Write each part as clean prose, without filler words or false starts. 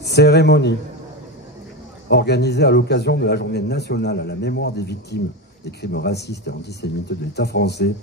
Cérémonie organisée à l'occasion de la journée nationale à la mémoire des victimes des crimes racistes et antisémites de l'État français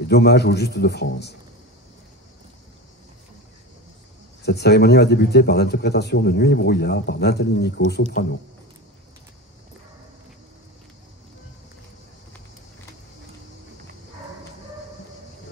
et d'hommage aux Justes de France. Cette cérémonie va débuter par l'interprétation de Nuit et brouillard par Nathalie Nico, soprano.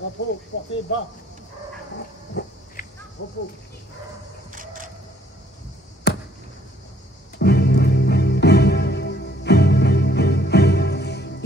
Drapeau porté bas. Repos.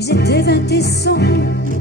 Ils étaient 20 et 100,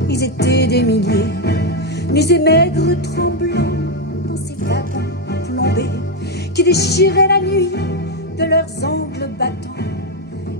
ils étaient des milliers, nus et maigres tremblants dans ces wagons plombés qui déchiraient la nuit de leurs ongles battants.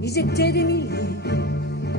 Ils étaient des milliers,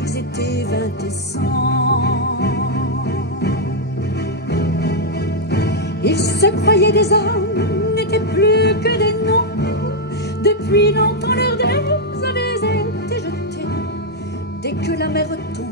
ils étaient 20 et 100. Ils se croyaient des hommes, n'étaient plus que des noms. Depuis longtemps leurs dés avaient été jetés. Dès que la mer tombe,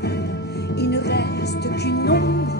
il ne reste qu'une ombre.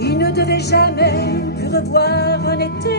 Ils ne devaient jamais plus revoir un été.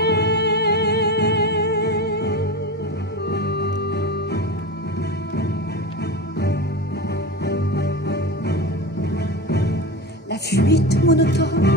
La fuite monotone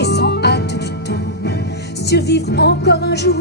et sans hâte du temps, survivre encore un jour,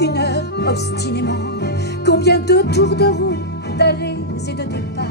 une heure obstinément. Combien de tours de roue, d'arrêts et de départs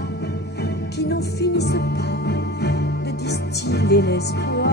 qui n'en finissent pas de distiller l'espoir.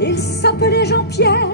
Ils s'appelaient Jean-Pierre,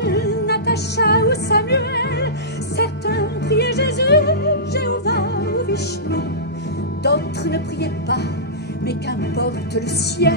Natacha ou Samuel. Certains priaient Jésus, Jéhovah ou Vishnu. D'autres ne priaient pas, mais qu'importe le ciel.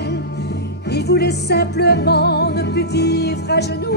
Ils voulaient simplement ne plus vivre à genoux.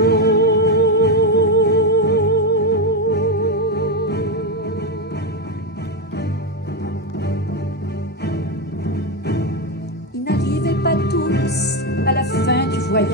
Ils n'arrivaient pas tous à la fin du voyage.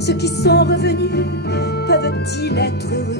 Ceux qui sont revenus peuvent-ils être heureux?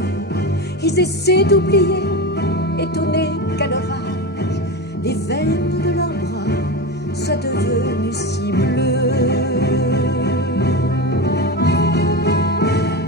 Ils essaient d'oublier, étonnés qu'à leur âge, les veines de leurs bras soient devenues si bleues.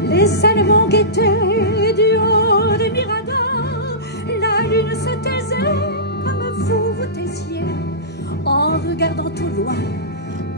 Les Allemands guettaient du haut des miradors. La lune se taisait comme vous vous taisiez, en regardant au loin,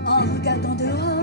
en regardant dehors.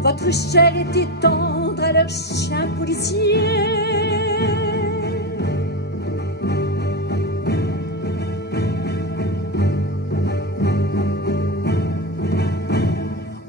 Votre chair était tendre à leurs chiens policiers.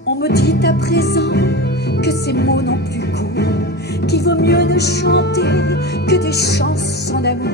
On me dit à présent que ces mots n'ont plus cours, qu'il vaut mieux ne chanter que des chansons d'amour,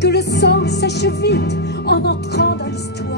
que le sang sèche vite en entrant dans l'histoire,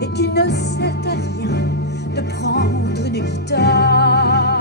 et qu'il ne sert à rien de prendre une guitare.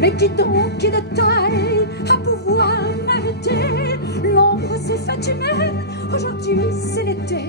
Mais qui donc est de taille à pouvoir m'arrêter? L'ombre s'est faite humaine, aujourd'hui c'est l'été.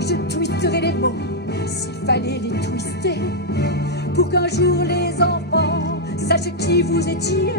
Je twisterai les mots s'il fallait les twister, pour qu'un jour les enfants sachent qui vous étiez.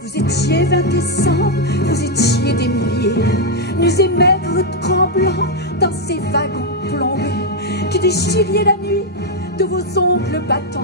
Vous étiez 20 et 100, vous étiez des milliers, nus et maigres tremblants dans ces wagons plombés qui déchiriez la nuit de vos ongles battants.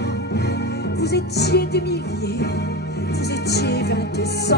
Vous étiez des milliers, vous étiez 20 et 100.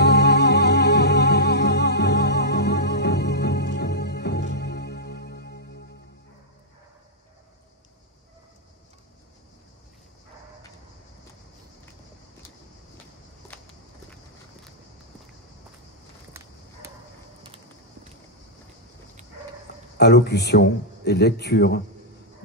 Allocution et lecture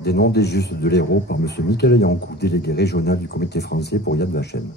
des noms des Justes de l'Hérault par M. Michael Yankou, délégué régional du Comité français pour Yad Vashem.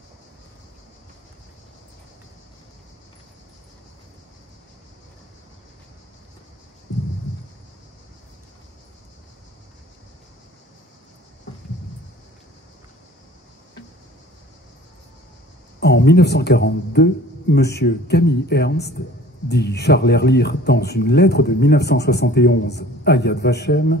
En 1942, M. Camille Ernst, dit Charles Herlier dans une lettre de 1971 à Yad Vashem,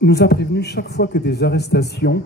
nous a prévenu chaque fois que des arrestations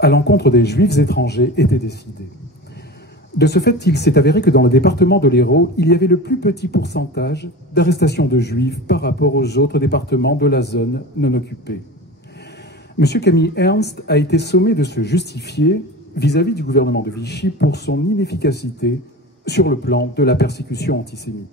à l'encontre des Juifs étrangers étaient décidées. De ce fait, il s'est avéré que dans le département de l'Hérault, il y avait le plus petit pourcentage d'arrestations de juifs par rapport aux autres départements de la zone non occupée. M. Camille Ernst a été sommé de se justifier vis-à-vis du gouvernement de Vichy pour son inefficacité sur le plan de la persécution antisémite.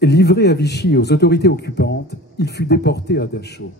Livré à Vichy et aux autorités occupantes, il fut déporté à Dachau.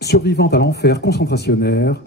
Survivant à l'enfer concentrationnaire,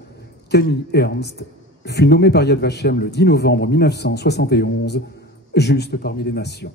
Camille Ernst fut nommé par Yad Vashem le 10 novembre 1971, juste parmi les nations.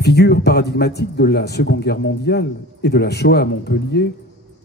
Figure paradigmatique de la Seconde Guerre mondiale et de la Shoah à Montpellier,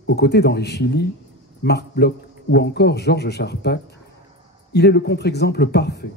aux côtés d'Henri Chili, Marc Bloch ou encore Georges Charpak, il est le contre-exemple parfait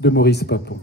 de Maurice Papon.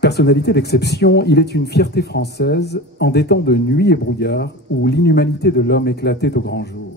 Personnalité d'exception, il est une fierté française en des temps de nuit et brouillard où l'inhumanité de l'homme éclatait au grand jour.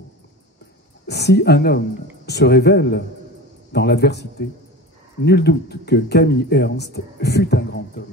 Si un homme se révèle dans l'adversité, nul doute que Camille Ernst fut un grand homme.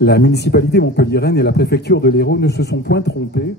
La municipalité montpelliéraine et la préfecture de l'Hérault ne se sont point trompées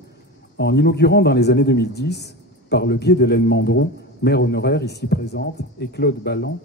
en inaugurant dans les années 2010, par le biais d'Hélène Mandrou, maire honoraire ici présente, et Claude Balland,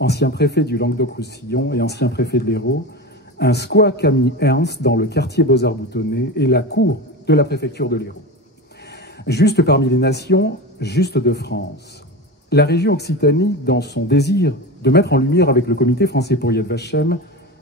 ancien préfet du Languedoc-Roussillon et ancien préfet de l'Hérault, un squat Camille Ernst dans le quartier Beaux-Arts Boutonnais et la cour de la préfecture de l'Hérault. Juste parmi les nations, juste de France. La région Occitanie, dans son désir de mettre en lumière avec le comité français pour Yad Vashem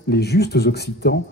les justes occitans,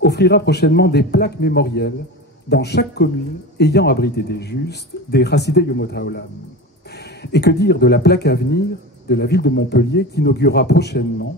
offrira prochainement des plaques mémorielles dans chaque commune ayant abrité des justes, des Chassidei Yomot HaOlam. Et que dire de la plaque à venir de la ville de Montpellier qui inaugurera prochainement,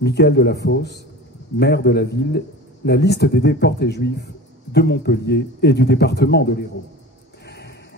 Michael Delafosse, maire de la ville, la liste des déportés juifs de Montpellier et du département de l'Hérault.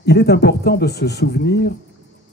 Il est important de se souvenir,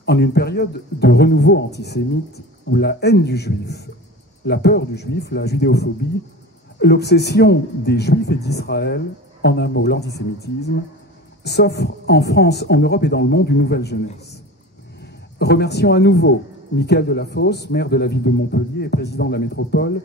en une période de renouveau antisémite, où la haine du juif, la peur du juif, la judéophobie, l'obsession des juifs et d'Israël, en un mot l'antisémitisme, s'offre en France, en Europe et dans le monde une nouvelle jeunesse. Remercions à nouveau Michael Delafosse, maire de la ville de Montpellier et président de la métropole,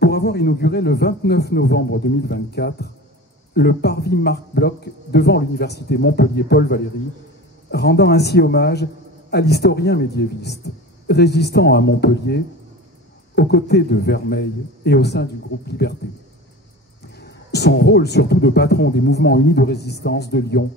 pour avoir inauguré le 29 novembre 2024 le parvis Marc Bloch devant l'université Montpellier Paul Valéry, rendant ainsi hommage à l'historien médiéviste, résistant à Montpellier, aux côtés de Vermeil et au sein du groupe Liberté. Son rôle surtout de patron des mouvements unis de résistance de Lyon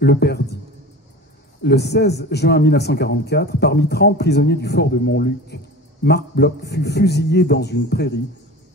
le perdit. Le 16 juin 1944, parmi 30 prisonniers du fort de Montluc, Marc Bloch fut fusillé dans une prairie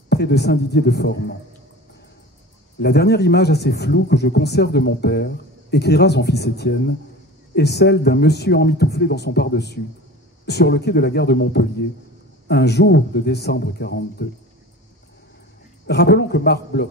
près de Saint-Didier-de-Formans. La dernière image assez floue que je conserve de mon père, écrira son fils Étienne, est celle d'un monsieur emmitouflé dans son pardessus, sur le quai de la gare de Montpellier, un jour de décembre 1942. Rappelons que Marc Bloch,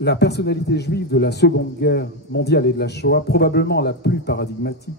la personnalité juive de la Seconde Guerre mondiale et de la Shoah, probablement la plus paradigmatique,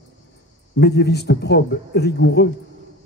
médiéviste probe, rigoureux,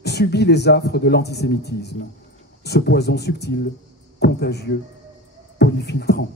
subit les affres de l'antisémitisme, ce poison subtil, contagieux, polyfiltrant.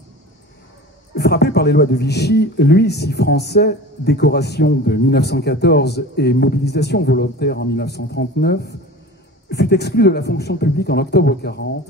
Frappé par les lois de Vichy, lui, si français, décoration de 1914 et mobilisation volontaire en 1939, fut exclu de la fonction publique en octobre 1940,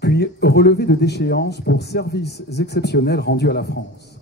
puis relevé de déchéance pour services exceptionnels rendus à la France.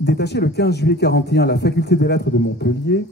Détaché le 15 juillet 1941 à la faculté des lettres de Montpellier,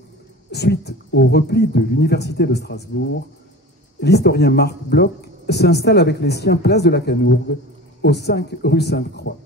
suite au repli de l'université de Strasbourg, l'historien Marc Bloch s'installe avec les siens place de la Canourgue, aux 5 rue Sainte-Croix.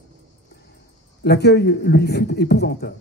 L'accueil lui fut épouvantable.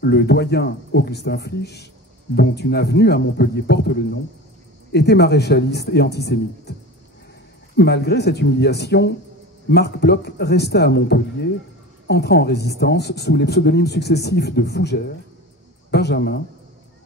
Le doyen Augustin Flich, dont une avenue à Montpellier porte le nom, était maréchaliste et antisémite. Malgré cette humiliation, Marc Bloch resta à Montpellier, entrant en résistance sous les pseudonymes successifs de Fougère, Benjamin,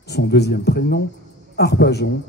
son deuxième prénom, Harpagon,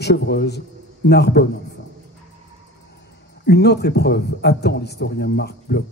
Chevreuse, Narbonne enfin. Une autre épreuve attend l'historien Marc Bloch.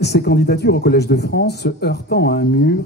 Ses candidatures au Collège de France se heurtant à un mur,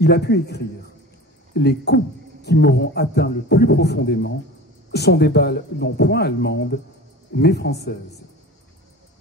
il a pu écrire « Les coups qui m'auront atteint le plus profondément sont des balles non point allemandes, mais françaises. »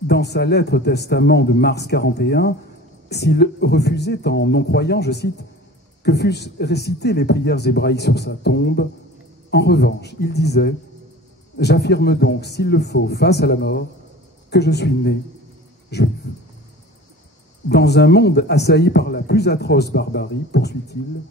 Dans sa lettre testament de mars 1941, s'il refusait en non-croyant, je cite, « que fussent récitées les prières hébraïques sur sa tombe », en revanche, il disait « J'affirme donc, s'il le faut, face à la mort, que je suis né juif. » Dans un monde assailli par la plus atroce barbarie, poursuit-il,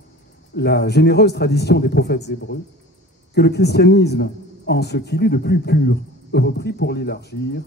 la généreuse tradition des prophètes hébreux, que le christianisme en ce qu'il eut de plus pur, repris pour l'élargir,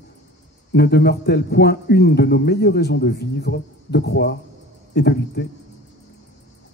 ne demeure-t-elle point une de nos meilleures raisons de vivre, de croire et de lutter?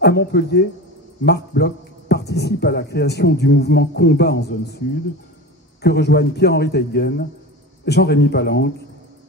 À Montpellier, Marc Bloch participe à la création du mouvement Combat en zone sud, que rejoignent Pierre-Henri Teitgen, Jean-Rémy Palanque,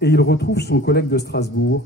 et il retrouve son collègue de Strasbourg,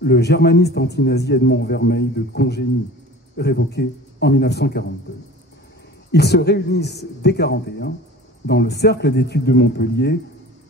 le germaniste anti-nazi Edmond Vermeil de Congénie, révoqué en 1942. Ils se réunissent dès 1941 dans le cercle d'études de Montpellier,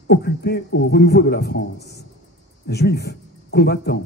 occupé au renouveau de la France. Juifs, combattants,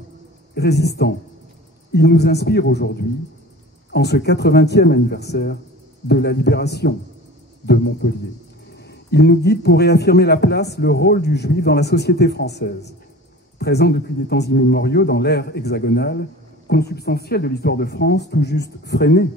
résistants, ils nous inspirent aujourd'hui, en ce 80e anniversaire de la libération de Montpellier. Ils nous guident pour réaffirmer la place, le rôle du juif dans la société française, présent depuis des temps immémoriaux dans l'ère hexagonale, consubstantielle de l'histoire de France, tout juste freinée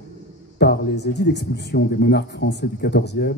par les édits d'expulsion des monarques français du XIVe,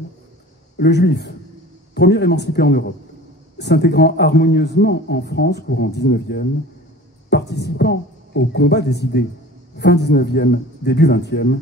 le juif, premier émancipé en Europe, s'intégrant harmonieusement en France courant XIXe, participant au combat des idées, fin XIXe, début XXe,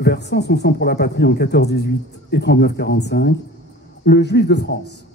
versant son sang pour la patrie en 14-18 et 39-45, le juif de France,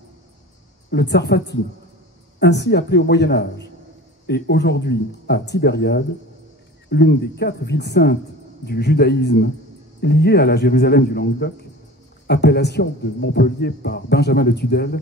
le Tsarfati, ainsi appelé au Moyen-Âge, et aujourd'hui à Tibériade, l'une des 4 villes saintes du judaïsme liée à la Jérusalem du Languedoc, appellation de Montpellier par Benjamin de Tudel,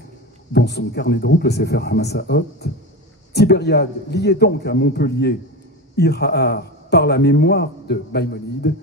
dans son carnet de route, le Sefer Hamasaot. Tibériade, liée donc à Montpellier, Ir-Ha'ar, par la mémoire de Maïmonide.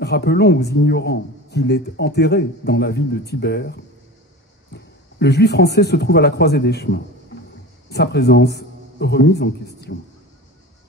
Rappelons aux ignorants qu'il est enterré dans la ville de Tibère. Le juif français se trouve à la croisée des chemins. Sa présence remise en question.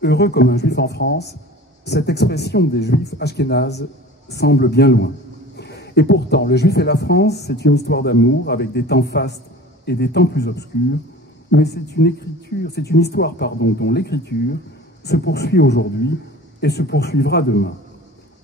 Heureux comme un juif en France, cette expression des juifs ashkénazes semble bien loin. Et pourtant, le juif et la France, c'est une histoire d'amour avec des temps fastes et des temps plus obscurs, mais c'est une histoire dont l'écriture se poursuit aujourd'hui et se poursuivra demain,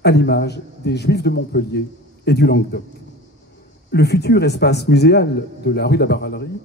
à l'image des Juifs de Montpellier et du Languedoc. Le futur espace muséal de la rue de la Barralerie,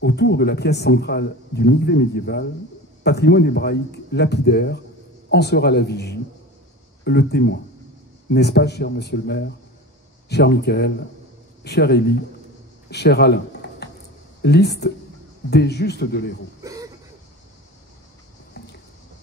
autour de la pièce centrale du mikvé médiéval, patrimoine hébraïque lapidaire, en sera la vigie, le témoin. N'est-ce pas, cher monsieur le maire, cher Michael, cher Élie, cher Alain? Liste des justes de l'Hérault.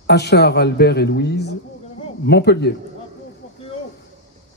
Achard, Albert et Louise, Montpellier.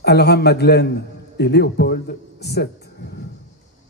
Alram, Madeleine et Léopold, 7.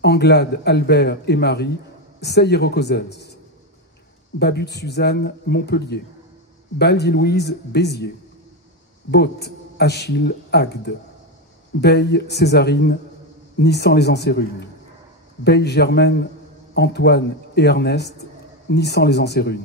Anglade, Albert et Marie, Seyro-Cozels. Babut, Suzanne, Montpellier. Baldi, Louise, Béziers. Botte, Achille, Agde. Beille, Césarine, Nissan-les-Ansérunes. Beille, Germaine, Antoine et Ernest, Nissan-les-Ansérunes.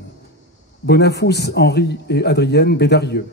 Bonafous, Henri et Adrienne, Bédarieux.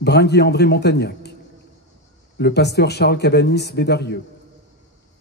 Bringuier, André, Montagnac. Le pasteur Charles Cabanis, Bédarieux.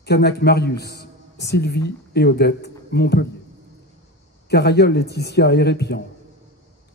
Canac, Marius, Sylvie et Odette, Montpellier. Carayol, Laetitia et Répian.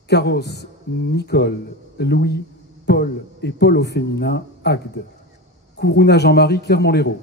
Carros, Nicole, Louis, Paul et Paul au féminin, Agde. Courouna, Jean-Marie, Clermont-Lérault.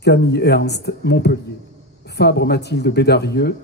Camille, Ernst, Montpellier. Fabre, Mathilde, Bédarieux.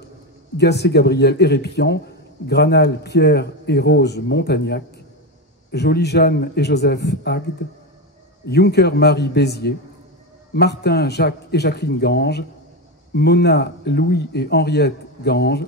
Gassé, Gabriel et Répian. Granal, Pierre et Rose, Montagnac. Jolie, Jeanne et Joseph, Agde. Juncker, Marie, Béziers. Martin, Jacques et Jacqueline, Ganges. Mona, Louis et Henriette, Ganges.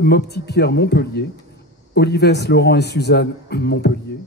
Mopti, Pierre, Montpellier. Olivès, Laurent et Suzanne, Montpellier.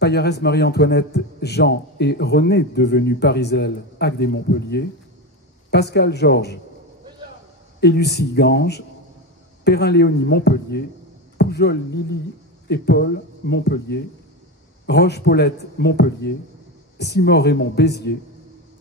Payarès, Marie-Antoinette, Jean et René, devenus Parisel, Agde et Montpellier. Pascal, Georges et Lucie, Ganges. Perrin, Léonie, Montpellier. Poujol, Lily et Paul, Montpellier. Roche, Paulette, Montpellier. Simon, Raymond, Béziers.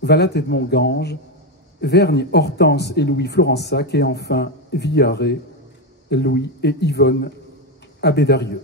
Valat, Edmond, Ganges. Vergne, Hortense et Louis, Florensac. Et enfin, Villaré, Louis et Yvonne, à Bédarieux.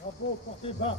Drapeau porté bas.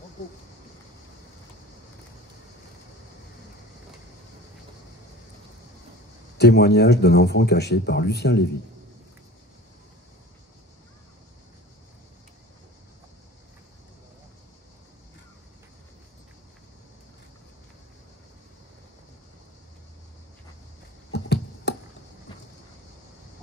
Drapeau. Témoignage d'un enfant caché par Lucien Lévy.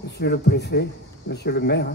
Monsieur le préfet, monsieur le maire,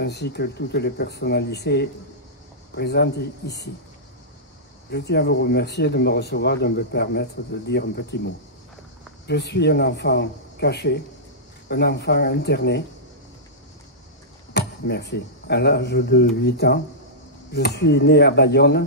ainsi que toutes les personnalités présentes ici. Je tiens à vous remercier de me recevoir, de me permettre de dire un petit mot. Je suis un enfant caché, un enfant interné. Merci. À l'âge de 8 ans, je suis né à Bayonne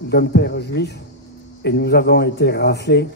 d'un père juif et nous avons été raflés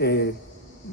et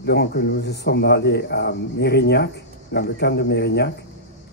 donc nous sommes allés à Mérignac, dans le camp de Mérignac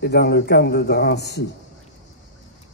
et dans le camp de Drancy.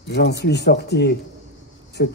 J'en suis sorti, c'est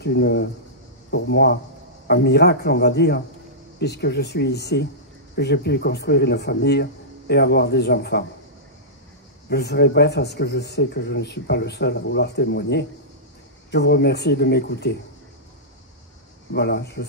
pour moi un miracle, on va dire, puisque je suis ici, que j'ai pu construire une famille et avoir des enfants. Je serai bref parce que je sais que je ne suis pas le seul à vouloir témoigner. Je vous remercie de m'écouter. Voilà, je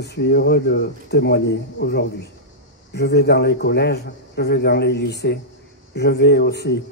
suis heureux de témoigner aujourd'hui. Je vais dans les collèges, je vais dans les lycées, je vais aussi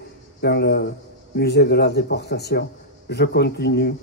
dans le musée de la déportation. Je continue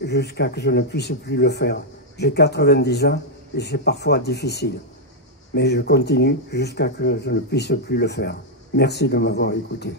jusqu'à que je ne puisse plus le faire. J'ai 90 ans et c'est parfois difficile. Mais je continue jusqu'à que je ne puisse plus le faire. Merci de m'avoir écouté.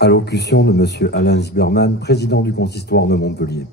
Allocution de M. Alain Zimmermann, président du consistoire de Montpellier.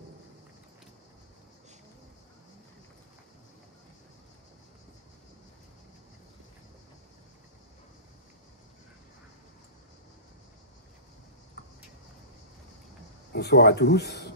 Bonsoir à tous.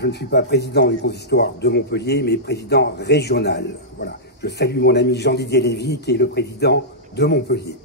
Je ne suis pas président du consistoire de Montpellier, mais président régional. Voilà. Je salue mon ami Jean-Didier Lévy, qui est le président de Montpellier.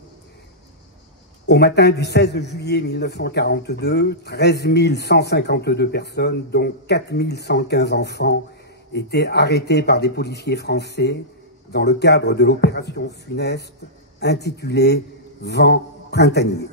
Au matin du 16 juillet 1942, 13 152 personnes, dont 4 115 enfants, étaient arrêtés par des policiers français dans le cadre de l'opération funeste intitulée « Vent printanier ».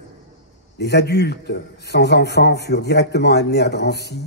Les adultes sans enfants furent directement amenés à Drancy,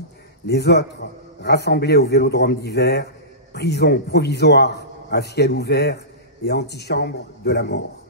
les autres rassemblés au Vélodrome d'hiver, prison provisoire à ciel ouvert et antichambre de la mort.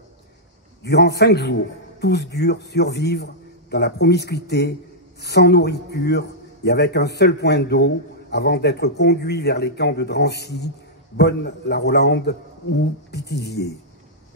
Durant 5 jours, tous durent survivre dans la promiscuité, sans nourriture et avec un seul point d'eau avant d'être conduits vers les camps de Drancy, Bonne-la-Rolande ou Pithiviers.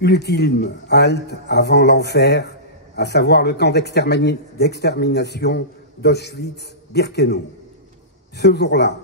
Ultime halte avant l'enfer, à savoir le camp d'extermination d'Auschwitz-Birkenau. Ce jour-là,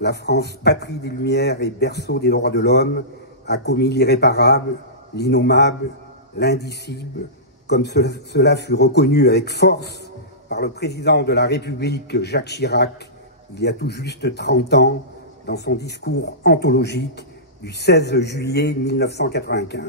la France, patrie des Lumières et berceau des droits de l'homme, a commis l'irréparable, l'innommable, l'indicible, comme cela fut reconnu avec force par le président de la République, Jacques Chirac, il y a tout juste 30 ans, dans son discours anthologique du 16 juillet 1995.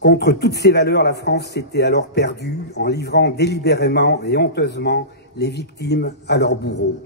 Contre toutes ces valeurs, la France s'était alors perdue en livrant délibérément et honteusement les victimes à leurs bourreaux.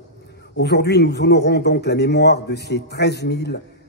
Aujourd'hui, nous honorons donc la mémoire de ces 13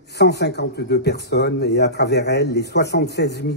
152 personnes et à travers elles les 76 000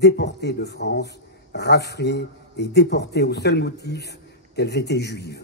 déportées de France, raflées et déportées au seul motif qu'elles étaient juives.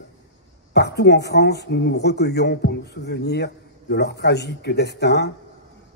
Partout en France, nous nous recueillons pour nous souvenir de leur tragique destin,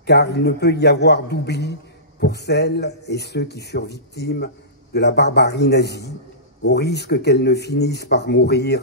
car il ne peut y avoir d'oubli pour celles et ceux qui furent victimes de la barbarie nazie, au risque qu'elles ne finissent par mourir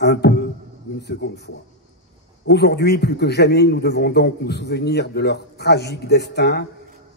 un peu une seconde fois. Aujourd'hui, plus que jamais, nous devons donc nous souvenir de leur tragique destin,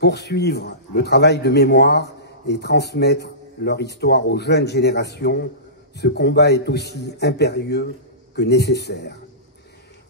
poursuivre le travail de mémoire et transmettre leur histoire aux jeunes générations. Ce combat est aussi impérieux que nécessaire.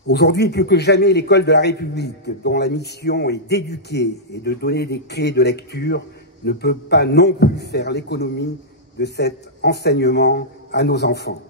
Aujourd'hui, plus que jamais, l'école de la République, dont la mission est d'éduquer et de donner des clés de lecture, ne peut pas non plus faire l'économie de cet enseignement à nos enfants.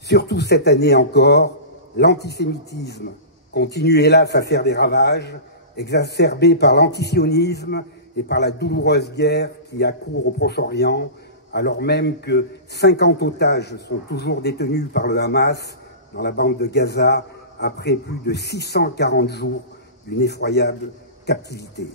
Surtout cette année encore, l'antisémitisme continue hélas à faire des ravages, exacerbé par l'antisionisme et par la douloureuse guerre qui accourt au Proche-Orient, alors même que 50 otages sont toujours détenus par le Hamas dans la bande de Gaza après plus de 640 jours d'une effroyable captivité.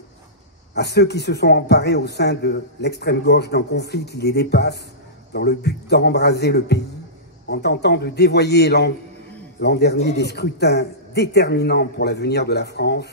À ceux qui se sont emparés au sein de l'extrême gauche d'un conflit qui les dépasse, dans le but d'embraser le pays, en tentant de dévoyer l'an dernier des scrutins déterminants pour l'avenir de la France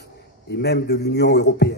et même de l'Union européenne.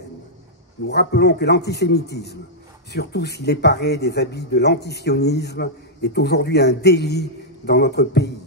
Nous rappelons que l'antisémitisme, surtout s'il est paré des habits de l'antisionisme, est aujourd'hui un délit dans notre pays.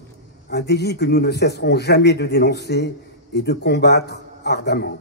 un délit que nous ne cesserons jamais de dénoncer et de combattre ardemment.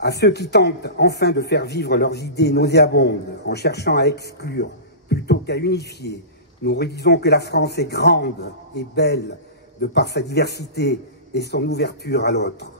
À ceux qui tentent enfin de faire vivre leurs idées nauséabondes en cherchant à exclure plutôt qu'à unifier, nous redisons que la France est grande et belle de par sa diversité et son ouverture à l'autre.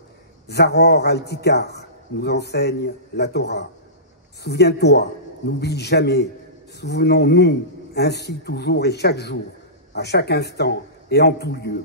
Zahor al-Tikar nous enseigne la Torah. Souviens-toi, n'oublie jamais, souvenons-nous ainsi toujours et chaque jour, à chaque instant et en tout lieu.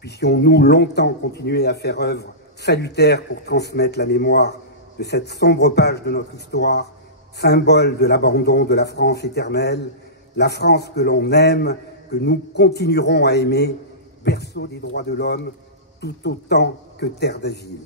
Puissions-nous longtemps continuer à faire œuvre salutaire pour transmettre la mémoire de cette sombre page de notre histoire, symbole de l'abandon de la France éternelle, la France que l'on aime, que nous continuerons à aimer, berceau des droits de l'homme, tout autant que terre d'asile.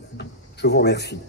Je vous remercie.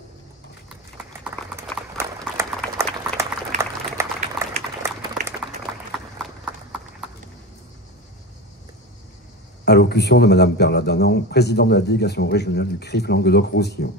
Allocution de Madame Perla Danan, présidente de la délégation régionale du CRIF Languedoc-Roussillon.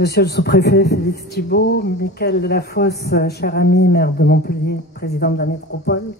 Monsieur le sous-préfet Félix Thibault, Michael Delafosse, cher ami, maire de Montpellier, président de la métropole,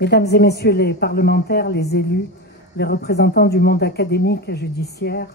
mesdames et messieurs les parlementaires, les élus, les représentants du monde académique et judiciaire,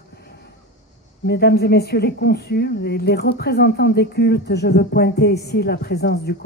mesdames et messieurs les consuls et les représentants des cultes, je veux pointer ici la présence du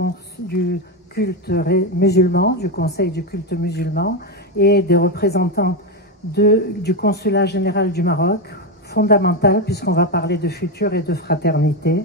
culte musulman, du Conseil du culte musulman et des représentants du Consulat général du Maroc, fondamental puisqu'on va parler de futur et de fraternité.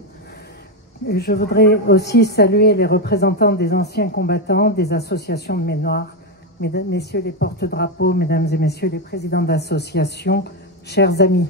Et je voudrais aussi saluer les représentants des anciens combattants, des associations de mémoire, mesdames, messieurs les porte-drapeaux, mesdames et messieurs les présidents d'associations, chers amis.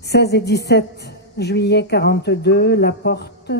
16 et 17 juillet 42, la porte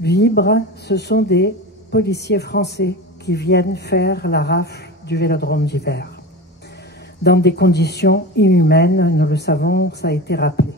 vibre. Ce sont des policiers français qui viennent faire la rafle du Vélodrome d'hiver. Dans des conditions inhumaines, nous le savons, ça a été rappelé.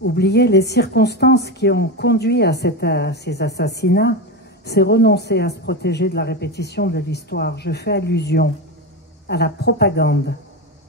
Oublier les circonstances qui ont conduit à ces assassinats, c'est renoncer à se protéger de la répétition de l'histoire. Je fais allusion à la propagande,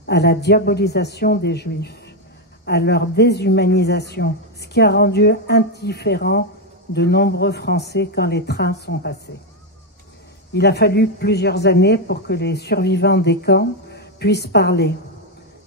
à la diabolisation des Juifs, à leur déshumanisation, ce qui a rendu indifférents de nombreux Français quand les trains sont passés. Il a fallu plusieurs années pour que les survivants des camps puissent parler,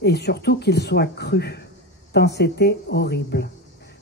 et surtout qu'ils soient crus, tant c'était horrible.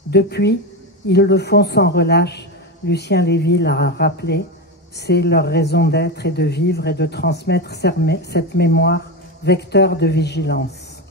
Depuis, ils le font sans relâche. Lucien Lévy l'a rappelé, c'est leur raison d'être et de vivre et de transmettre cette mémoire, vecteur de vigilance.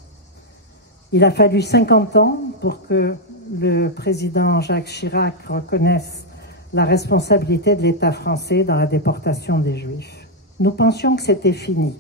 Il a fallu 50 ans pour que le président Jacques Chirac reconnaisse la responsabilité de l'État français dans la déportation des Juifs. Nous pensions que c'était fini.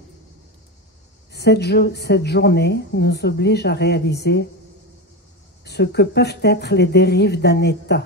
Cette journée nous oblige à réaliser ce que peuvent être les dérives d'un État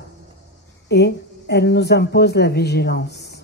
et elle nous impose la vigilance.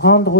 Rendre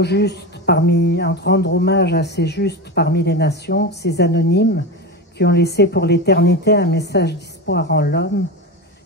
hommage à ces justes parmi les nations, ces anonymes qui ont laissé pour l'éternité un message d'espoir en l'homme,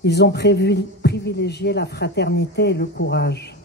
ils ont privilégié la fraternité et le courage.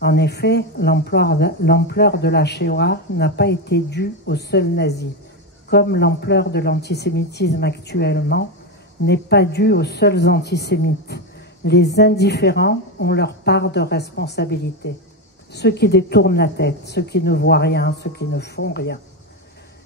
En effet, l'ampleur de la Shoah n'a pas été due aux seuls nazis, comme l'ampleur de l'antisémitisme actuellement n'est pas due aux seuls antisémites. Les indifférents ont leur part de responsabilité. Ceux qui détournent la tête, ceux qui ne voient rien, ceux qui ne font rien.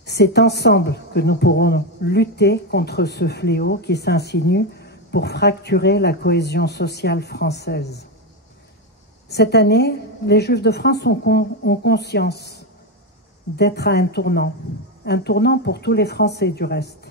C'est ensemble que nous pourrons lutter contre ce fléau qui s'insinue pour fracturer la cohésion sociale française. Cette année, les Juifs de France ont conscience d'être à un tournant pour tous les Français du reste.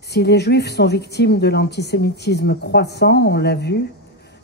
Si les Juifs sont victimes de l'antisémitisme croissant, on l'a vu,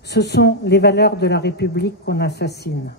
ce sont les valeurs de la République qu'on assassine.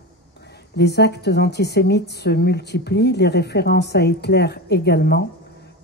Les actes antisémites se multiplient, les références à Hitler également,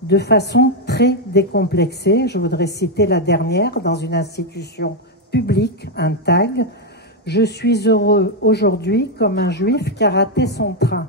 de façon très décomplexée. Je voudrais citer la dernière dans une institution publique, un tag. « Je suis heureux aujourd'hui comme un juif qui a raté son train ».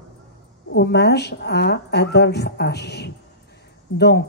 Hommage à Adolphe H. Donc,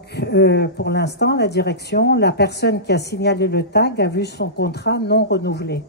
pour l'instant, la personne qui a signalé le tag a vu son contrat non renouvelé.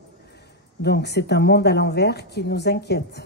Donc, c'est un monde à l'envers qui nous inquiète.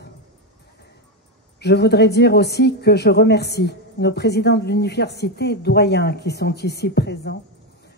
Je voudrais dire aussi que je remercie nos présidents de l'université et doyens qui sont ici présents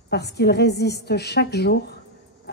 parce qu'ils résistent chaque jour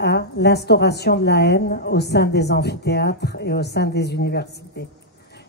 à l'instauration de la haine au sein des amphithéâtres et au sein des universités.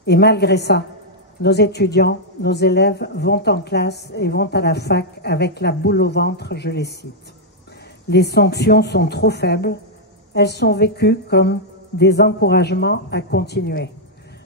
Et malgré ça, nos étudiants, nos élèves vont en classe et vont à la fac avec la boule au ventre, je les cite. Les sanctions sont trop faibles, elles sont vécues comme des encouragements à continuer.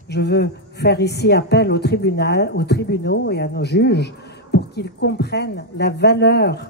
Je veux faire ici appel aux tribunaux et à nos juges pour qu'ils comprennent la valeur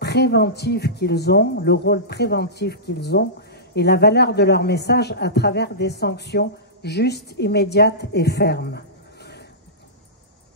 préventive qu'ils ont, le rôle préventif qu'ils ont et la valeur de leur message à travers des sanctions justes, immédiates et fermes.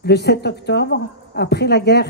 Le 7 octobre, après la guerre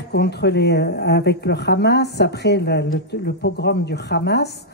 avec le Hamas, après le pogrom du Hamas,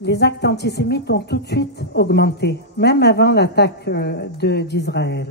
les actes antisémites ont tout de suite augmenté, même avant l'attaque d'Israël.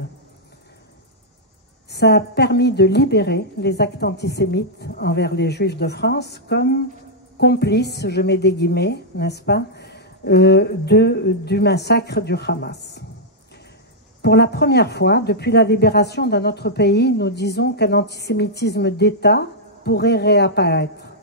Ça a permis de libérer les actes antisémites envers les Juifs de France comme complices, je mets des guillemets, n'est-ce pas, du massacre du Hamas. Pour la première fois, depuis la libération de notre pays, nous disons qu'un antisémitisme d'État pourrait réapparaître.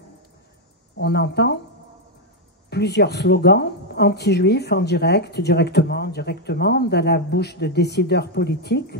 On entend plusieurs slogans anti-juifs en direct, directement, dans la bouche de décideurs politiques.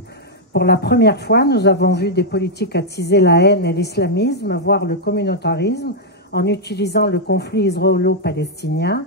Pour la première fois, nous avons vu des politiques attiser la haine et l'islamisme, voire le communautarisme, en utilisant le conflit israélo-palestinien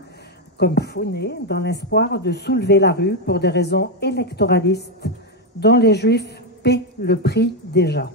comme faux-nez, dans l'espoir de soulever la rue pour des raisons électoralistes dont les Juifs paient le prix déjà.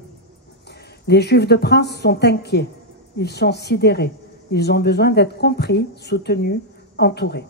Les Juifs de France sont inquiets, ils sont sidérés, ils ont besoin d'être compris, soutenus, entourés.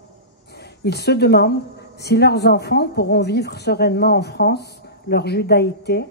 Ils se demandent si leurs enfants pourront vivre sereinement en France leur judaïté,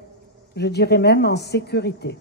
je dirais même en sécurité.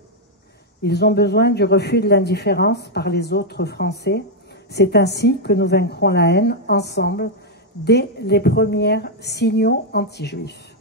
Ils ont besoin du refus de l'indifférence par les autres Français. C'est ainsi que nous vaincrons la haine ensemble dès les premiers signaux anti-juifs.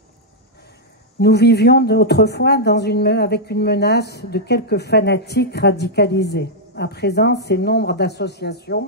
Nous vivions autrefois avec une menace de quelques fanatiques radicalisés. À présent, c'est nombre d'associations,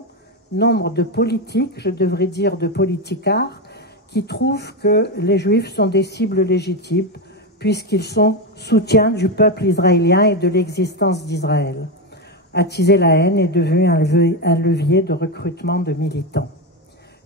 nombre de politiques, je devrais dire de politicards, qui trouvent que les Juifs sont des cibles légitimes puisqu'ils sont soutiens du peuple israélien et de l'existence d'Israël. Attiser la haine est devenu un levier de recrutement de militants.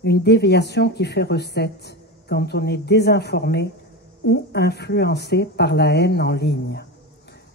Une déviation qui fait recette quand on est désinformé ou influencé par la haine en ligne.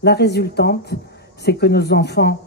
La résultante, c'est que nos enfants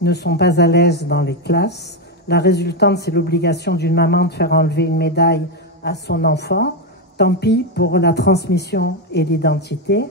ne sont pas à l'aise dans les classes. La résultante, c'est l'obligation d'une maman de faire enlever une médaille à son enfant. Tant pis pour la transmission et l'identité.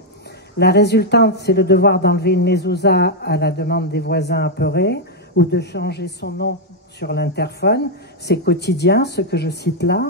La résultante, c'est le devoir d'enlever une mezouza à la demande des voisins apeurés ou de changer son nom sur l'interphone. C'est quotidien, ce que je cite là.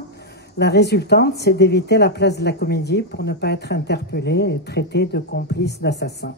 La résultante, c'est d'éviter la place de la Comédie pour ne pas être interpellé et traité de complice d'assassins.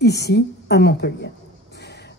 Ici, à Montpellier.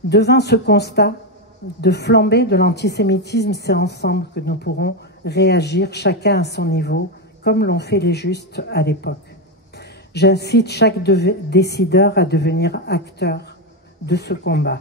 Devant ce constat de flambée de l'antisémitisme, c'est ensemble que nous pourrons réagir chacun à son niveau, comme l'ont fait les justes à l'époque. J'incite chaque décideur à devenir acteur de ce combat.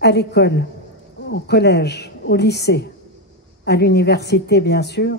À l'école, au collège, au lycée, à l'université bien sûr,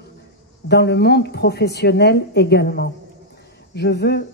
dans le monde professionnel également. Je veux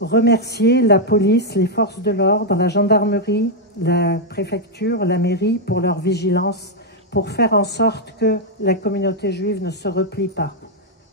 remercier la police, les forces de l'ordre, la gendarmerie, la préfecture, la mairie pour leur vigilance, pour faire en sorte que la communauté juive ne se replie pas,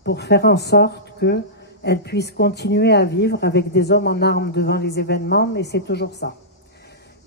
pour faire en sorte qu'elle puisse continuer à vivre avec des hommes en armes devant les événements, mais c'est toujours ça.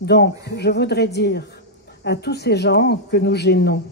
Donc, je voudrais dire à tous ces gens que nous gênons,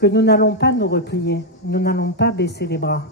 que nous n'allons pas nous replier, nous n'allons pas baisser les bras.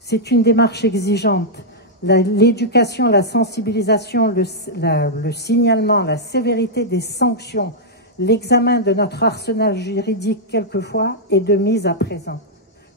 C'est une démarche exigeante. L'éducation, la sensibilisation, le signalement, la sévérité des sanctions, l'examen de notre arsenal juridique quelquefois est de mise à présent.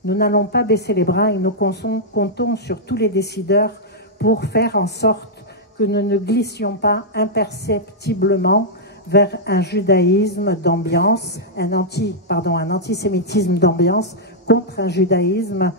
Nous n'allons pas baisser les bras et nous comptons sur tous les décideurs pour faire en sorte que nous ne glissions pas imperceptiblement vers un judaïsme d'ambiance, un antisémitisme d'ambiance contre un judaïsme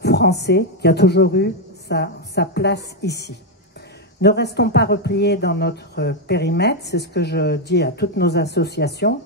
français qui a toujours eu sa place ici. Ne restons pas repliés dans notre périmètre, c'est ce que je dis à toutes nos associations.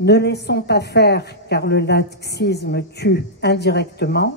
Ne laissons pas faire, car le laxisme tue indirectement.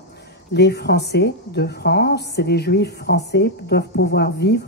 Les Français de France et les Juifs français doivent pouvoir vivre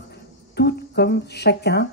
tout comme chacun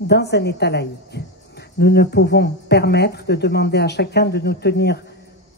dans un État laïque. Nous ne pouvons permettre de demander à chacun de nous tenir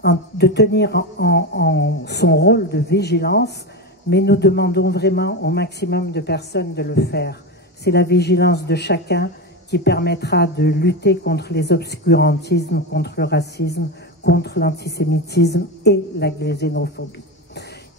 en son rôle de vigilance, mais nous demandons vraiment au maximum de personnes de le faire. C'est la vigilance de chacun qui permettra de lutter contre les obscurantismes, contre le racisme, contre l'antisémitisme et la xénophobie.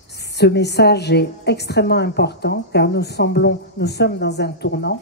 Ce message est extrêmement important car nous sommes dans un tournant.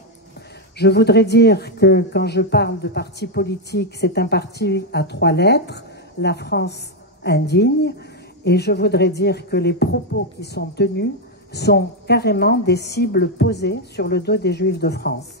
Je voudrais dire que quand je parle de parti politique, c'est un parti à 3 lettres, la France indigne, et je voudrais dire que les propos qui sont tenus sont carrément des cibles posées sur le dos des Juifs de France.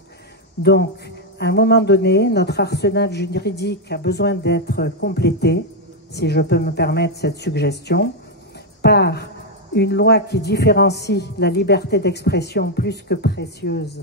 Donc, à un moment donné, notre arsenal juridique a besoin d'être complété, si je peux me permettre cette suggestion, par une loi qui différencie la liberté d'expression plus que précieuse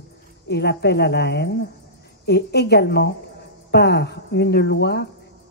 et l'appel à la haine, et également par une loi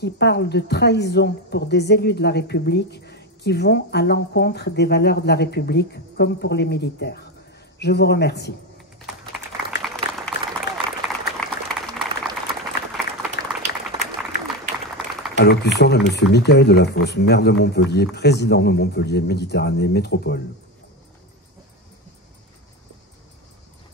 qui parle de trahison pour des élus de la République qui vont à l'encontre des valeurs de la République, comme pour les militaires. Je vous remercie. Allocution de M. Michael Delafosse, maire de Montpellier, président de Montpellier Méditerranée Métropole.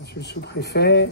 Monsieur le sous-préfet,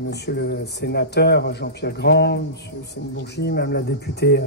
monsieur le sénateur Jean-Pierre Grand, monsieur Hussein Bourgi, madame la députée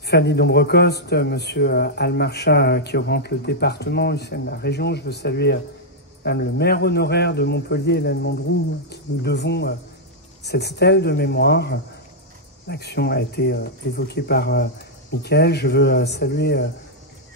Fanny Dombrecoste, monsieur Almarcha qui représente le département, Hussein la région, je veux saluer madame le maire honoraire de Montpellier, Hélène Mondroux, qui nous devons cette stèle de mémoire. L'action a été évoquée par Michael. Je veux saluer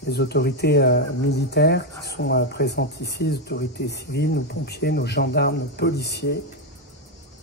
les autorités militaires qui sont présentes ici, les autorités civiles, nos pompiers, nos gendarmes, nos policiers,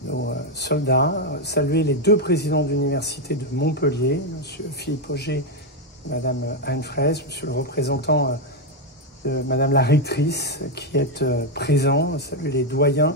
nos soldats. Saluer les 2 présidents d'université de Montpellier, M. Philippe Auger et Mme Anne Fraisse, M. le représentant de Mme la rectrice qui est présent. Saluer les doyens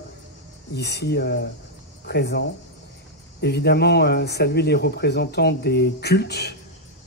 ici présents. Évidemment, saluer les représentants des cultes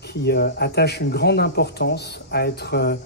qui attachent une grande importance à être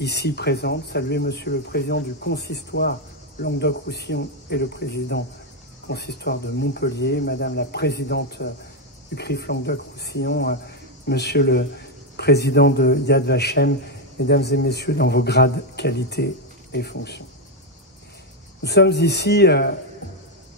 ici présents. Saluer Monsieur le Président du Consistoire Languedoc-Roussillon et le Président du Consistoire de Montpellier, Madame la Présidente du CRIF Languedoc-Roussillon, Monsieur le Président de Yad Vashem, Mesdames et Messieurs, dans vos grades, qualités et fonctions. Nous sommes ici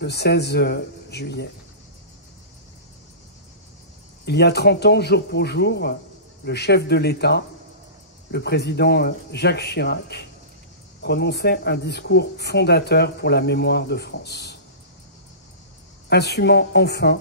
le 16 juillet. Il y a 30 ans, jour pour jour, le chef de l'État, le président Jacques Chirac, prononçait un discours fondateur pour la mémoire de France, assumant enfin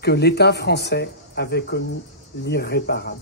que l'État français avait commis l'irréparable.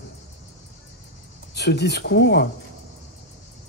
Ce discours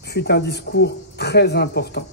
fut un discours très important,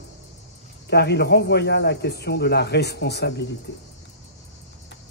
car il renvoya la question de la responsabilité.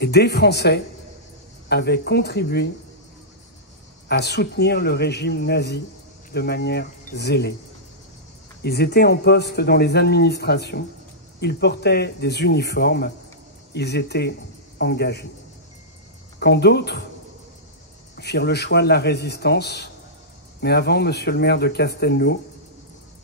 Et des Français avaient contribué à soutenir le régime nazi de manière zélée. Ils étaient en poste dans les administrations, ils portaient des uniformes, ils étaient engagés. Quand d'autres firent le choix de la résistance, mais avant, monsieur le maire de Castelnau,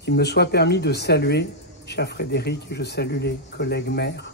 qu'il me soit permis de saluer, cher Frédéric, et je salue les collègues maires,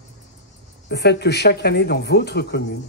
le fait que chaque année dans votre commune,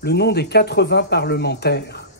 le nom des 80 parlementaires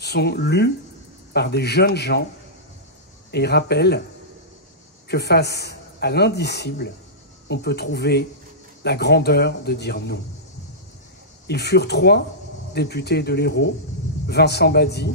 sont lus par des jeunes gens et rappellent que face à l'indicible, on peut trouver la grandeur de dire non. Ils furent 3 députés de l'Hérault, Vincent Badi,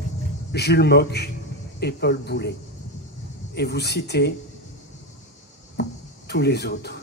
Jules Moch et Paul Boulet. Et vous citez tous les autres.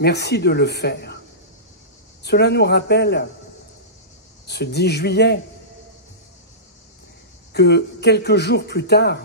Merci de le faire. Cela nous rappelle ce 10 juillet, que quelques jours plus tard,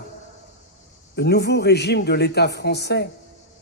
le nouveau régime de l'État français,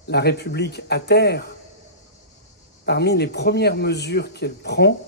la République à terre, parmi les premières mesures qu'elle prend,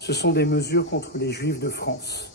ce sont des mesures contre les Juifs de France,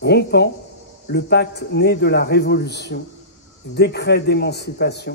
rompant le pacte né de la Révolution, le décret d'émancipation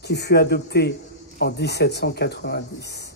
qui fut adopté en 1790.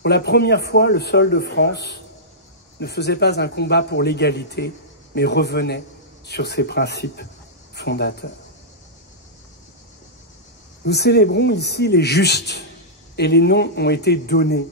Pour la première fois, le sol de France ne faisait pas un combat pour l'égalité, mais revenait sur ses principes fondateurs. Nous célébrons ici les justes, et les noms ont été donnés.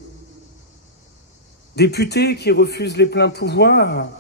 députés qui refusent les pleins pouvoirs,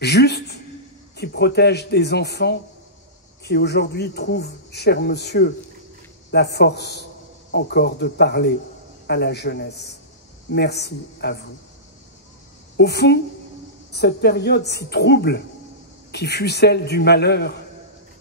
justes qui protègent des enfants qui aujourd'hui trouvent, cher monsieur, la force encore de parler à la jeunesse. Merci à vous. Au fond, cette période si trouble qui fut celle du malheur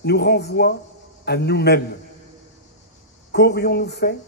nous renvoie à nous-mêmes. Qu'aurions-nous fait?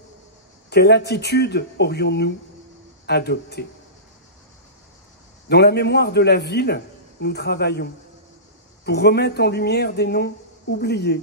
Quelle attitude aurions-nous adoptée? Dans la mémoire de la ville, nous travaillons pour remettre en lumière des noms oubliés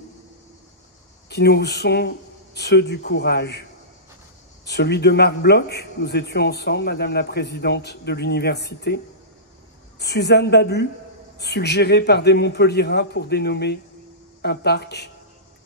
qui nous sont ceux du courage. Celui de Marc Bloch, nous étions ensemble, Madame la Présidente de l'Université. Suzanne Babu, suggérée par des Montpelliérains pour dénommer un parc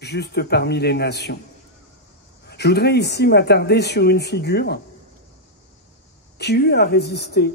juste parmi les nations. Je voudrais ici m'attarder sur une figure qui eut à résister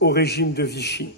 au régime de Vichy.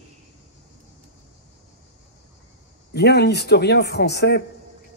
Il y a un historien français,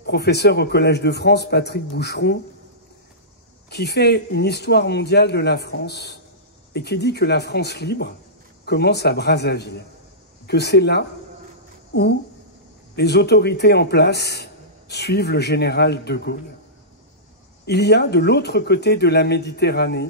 professeur au Collège de France, Patrick Boucheron, qui fait une histoire mondiale de la France et qui dit que la France libre commence à Brazzaville, que c'est là où les autorités en place suivent le général de Gaulle. Il y a de l'autre côté de la Méditerranée,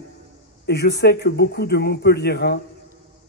et je sais que beaucoup de Montpelliérains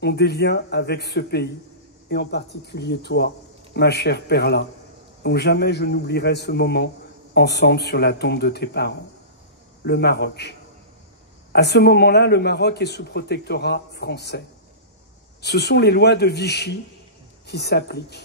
ont des liens avec ce pays, et en particulier toi, ma chère Perla, dont jamais je n'oublierai ce moment ensemble sur la tombe de tes parents. Le Maroc. À ce moment-là, le Maroc est sous protectorat français. Ce sont les lois de Vichy qui s'appliquent.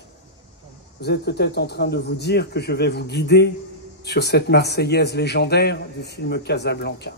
Vous êtes peut-être en train de vous dire que je vais vous guider sur cette Marseillaise légendaire du film Casablanca.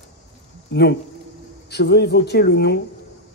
Non. Je veux évoquer le nom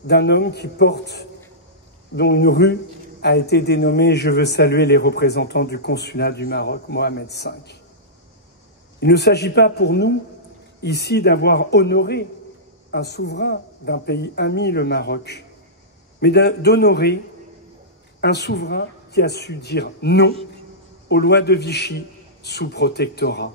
d'un homme dont une rue a été dénommée. Je veux saluer les représentants du consulat du Maroc, Mohamed V. Il ne s'agit pas pour nous, ici, d'avoir honoré un souverain d'un pays ami, le Maroc, mais d'honorer un souverain qui a su dire non aux lois de Vichy sous protectorat.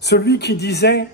Celui qui disait,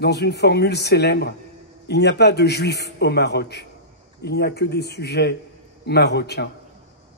dans une formule célèbre, « Il n'y a pas de juifs au Maroc, il n'y a que des sujets marocains ».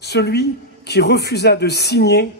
Celui qui refusa de signer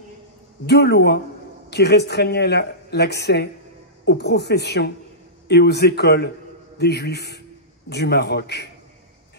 2 lois qui restreignaient l'accès aux professions et aux écoles des Juifs du Maroc,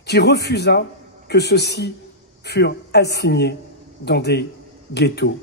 qui refusa que ceux-ci furent assignés dans des ghettos.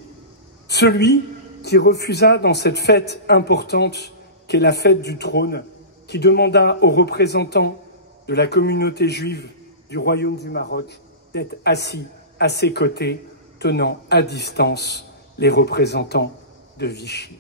Celui qui refusa dans cette fête importante qu'est la fête du trône, qui demanda aux représentants de la communauté juive du Royaume du Maroc d'être assis à ses côtés, tenant à distance les représentants de Vichy.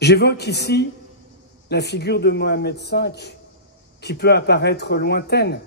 J'évoque ici la figure de Mohamed V, qui peut apparaître lointaine,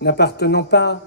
n'appartenant pas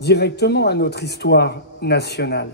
directement à notre histoire nationale.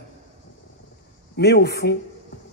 Mais au fond,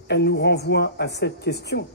elle nous renvoie à cette question.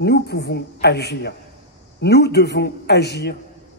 Nous pouvons agir, nous devons agir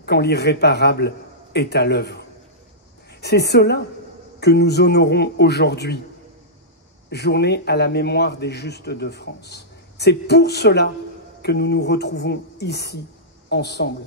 quand l'irréparable est à l'œuvre. C'est cela que nous honorons aujourd'hui, journée à la mémoire des Justes de France. C'est pour cela que nous nous retrouvons ici, ensemble,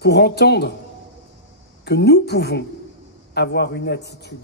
pour entendre que nous pouvons avoir une attitude.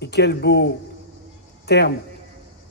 Et quel beau terme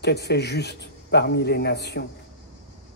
qu'être fait juste parmi les nations.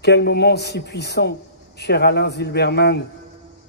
Quel moment si puissant, cher Alain Zilberman,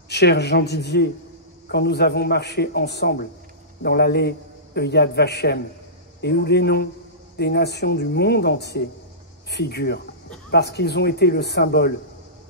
cher Jean Didier, quand nous avons marché ensemble dans l'allée de Yad Vashem, et où les noms des nations du monde entier figurent, parce qu'ils ont été le symbole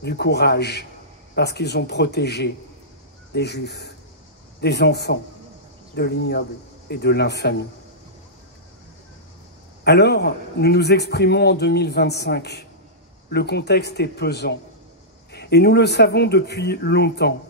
du courage, parce qu'ils ont protégé des Juifs, des enfants, de l'ignoble et de l'infamie. Alors, nous nous exprimons en 2025. Le contexte est pesant. Et nous le savons depuis longtemps.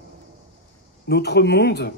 Notre monde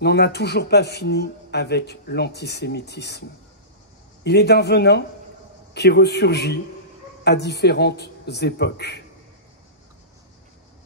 n'en a toujours pas fini avec l'antisémitisme. Il est d'un venin qui ressurgit à différentes époques.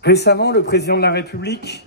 Récemment, le président de la République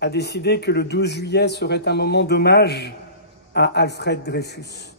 a décidé que le 12 juillet serait un moment d'hommage à Alfred Dreyfus.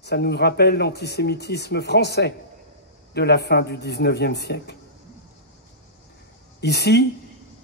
Ça nous rappelle l'antisémitisme français de la fin du XIXe siècle. Ici,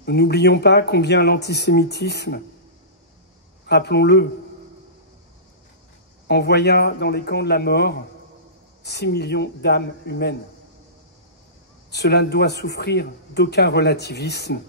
Nous n'oublions pas combien l'antisémitisme, rappelons-le, envoya dans les camps de la mort 6 millions d'âmes humaines. Cela ne doit souffrir d'aucun relativisme,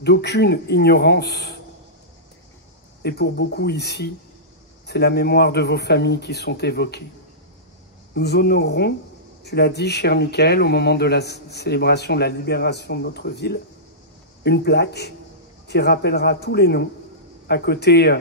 d'aucune ignorance. Et pour beaucoup ici, c'est la mémoire de vos familles qui sont évoquées. Nous honorerons, tu l'as dit, cher Michael, au moment de la célébration de la libération de notre ville, une plaque qui rappellera tous les noms à côté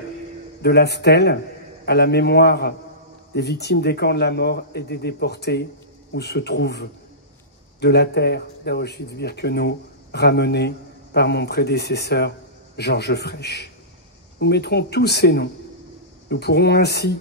de la stèle à la mémoire des victimes des camps de la mort et des déportés où se trouve de la terre d'Auschwitz-Birkenau ramenée par mon prédécesseur Georges Frêche. Nous mettrons tous ces noms. Nous pourrons ainsi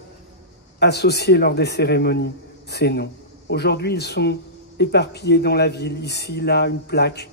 associer lors des cérémonies ces noms. Aujourd'hui, ils sont éparpillés dans la ville, ici, là, une plaque,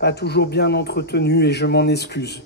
pas toujours bien entretenue, et je m'en excuse.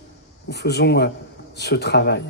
Nous faisons ce travail.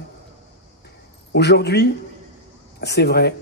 Aujourd'hui, c'est vrai,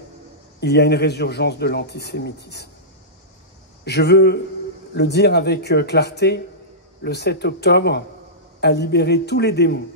il y a une résurgence de l'antisémitisme. Je veux le dire avec clarté, le 7 octobre a libéré tous les démons,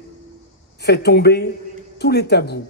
fait tomber tous les tabous,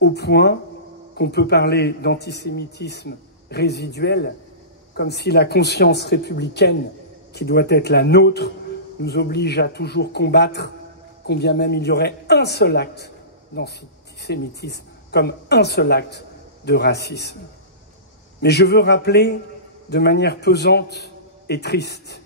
au point qu'on peut parler d'antisémitisme résiduel, comme si la conscience républicaine, qui doit être la nôtre, nous oblige à toujours combattre, combien même il y aurait un seul acte d'antisémitisme, comme un seul acte de racisme. Mais je veux rappeler de manière pesante et triste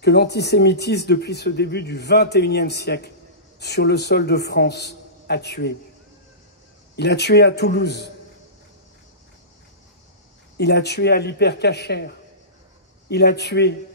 que l'antisémitisme, depuis ce début du XXIe siècle, sur le sol de France, a tué. Il a tué à Toulouse, il a tué à l'Hypercacher, il a tué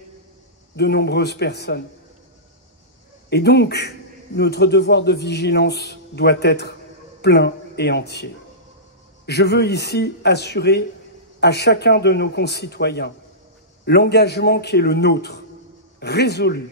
de nombreuses personnes. Et donc, notre devoir de vigilance doit être plein et entier. Je veux ici assurer à chacun de nos concitoyens l'engagement qui est le nôtre, résolu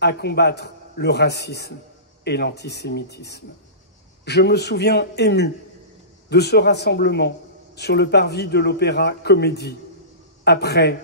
à combattre le racisme et l'antisémitisme. Je me souviens ému de ce rassemblement sur le parvis de l'Opéra Comédie, après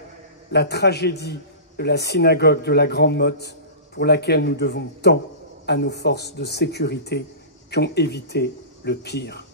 la tragédie de la synagogue de la Grande Motte, pour laquelle nous devons tant à nos forces de sécurité qui ont évité le pire.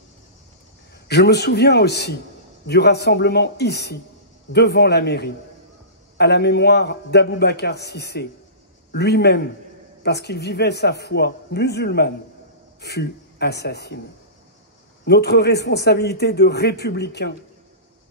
Je me souviens aussi du rassemblement ici, devant la mairie, à la mémoire d'Aboubacar Cissé, lui-même, parce qu'il vivait sa foi musulmane, fut assassiné. Notre responsabilité de républicains,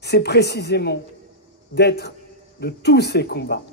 c'est précisément d'être de tous ces combats.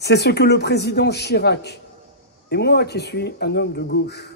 C'est ce que le président Chirac, et moi qui suis un homme de gauche,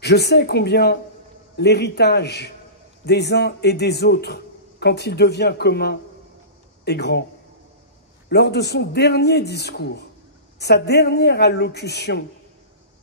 je sais combien l'héritage des uns et des autres, quand il devient commun, est grand. Lors de son dernier discours, sa dernière allocution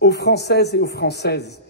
aux Françaises et aux Françaises,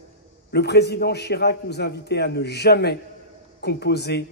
le président Chirac nous invitait à ne jamais composer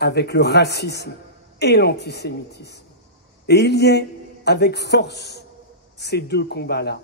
avec le racisme et l'antisémitisme. Et il y est avec force ces deux combats-là.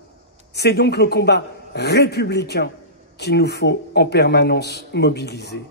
C'est donc le combat républicain qu'il nous faut en permanence mobiliser.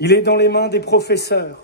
Il est dans les mains des professeurs,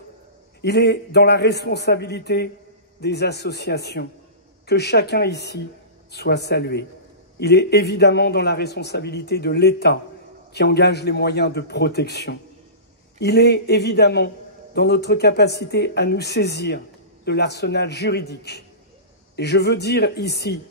il est dans la responsabilité des associations, que chacun ici soit salué. Il est évidemment dans la responsabilité de l'État qui engage les moyens de protection. Il est évidemment dans notre capacité à nous saisir de l'arsenal juridique. Et je veux dire ici,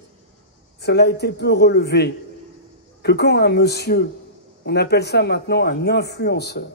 cela a été peu relevé, que quand un monsieur, on appelle ça maintenant un influenceur,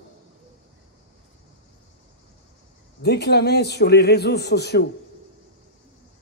déclamait sur les réseaux sociaux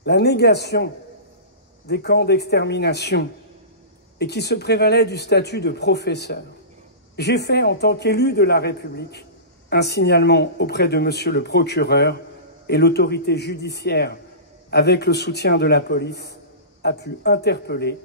la négation des camps d'extermination et qui se prévalait du statut de professeur, j'ai fait, en tant qu'élu de la République, un signalement auprès de monsieur le procureur, et l'autorité judiciaire, avec le soutien de la police, a pu interpeller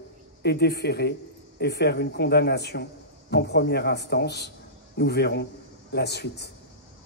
et déférer et faire une condamnation en première instance. Nous verrons la suite.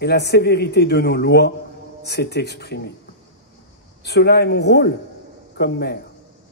Et la sévérité de nos lois s'est exprimée. Cela est mon rôle comme maire.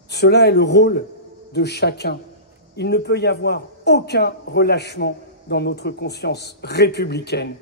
Cela est le rôle de chacun. Il ne peut y avoir aucun relâchement dans notre conscience républicaine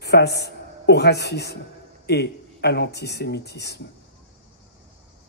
face au racisme et à l'antisémitisme.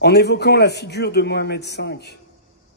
En évoquant la figure de Mohamed V,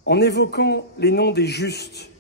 en évoquant les noms des justes,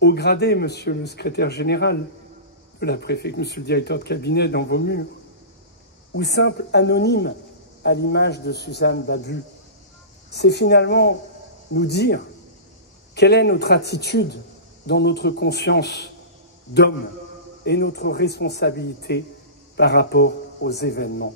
haut gradés, monsieur le secrétaire général de la préfecture, monsieur le directeur de cabinet dans vos murs, ou simples anonymes à l'image de Suzanne Babu, c'est finalement nous dire quelle est notre attitude dans notre conscience d'homme et notre responsabilité par rapport aux événements.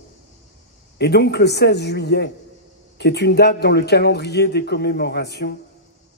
Et donc le 16 juillet, qui est une date dans le calendrier des commémorations,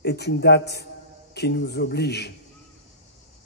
est une date qui nous oblige.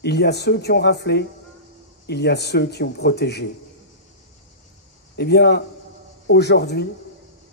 Il y a ceux qui ont raflé, il y a ceux qui ont protégé. Eh bien, aujourd'hui,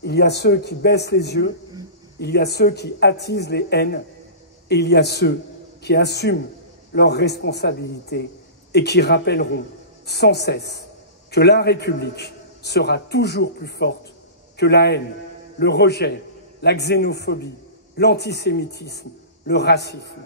il y a ceux qui baissent les yeux, il y a ceux qui attisent les haines, et il y a ceux qui assument leurs responsabilités et qui rappelleront sans cesse que la République sera toujours plus forte que la haine, le rejet, la xénophobie, l'antisémitisme, le racisme.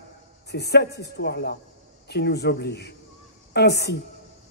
C'est cette histoire-là qui nous oblige. Ainsi,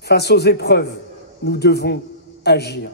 face aux épreuves, nous devons agir.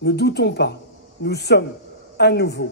Ne doutons pas, nous sommes à nouveau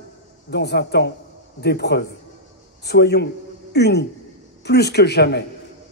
dans un temps d'épreuve. Soyons unis, plus que jamais,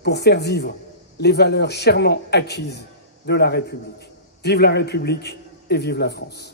pour faire vivre les valeurs chèrement acquises de la République. Vive la République et vive la France.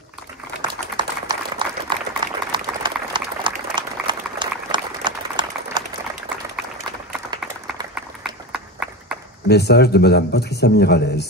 Message de Madame Patricia Miralles,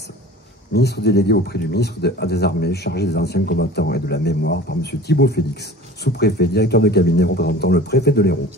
ministre déléguée auprès du ministre des Armées, chargé des anciens combattants et de la mémoire, par Monsieur Thibault Félix, sous-préfet, directeur de cabinet représentant le préfet de l'Hérault.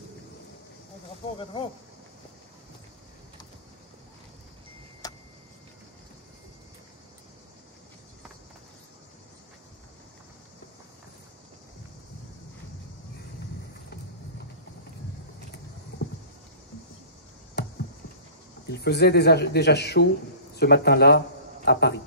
Il faisait déjà chaud ce matin-là à Paris.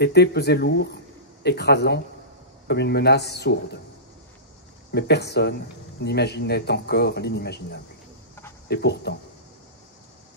L'été pesait lourd, écrasant, comme une menace sourde. Mais personne n'imaginait encore l'inimaginable. Et pourtant,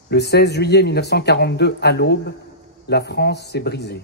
le 16 juillet 1942, à l'aube, la France s'est brisée.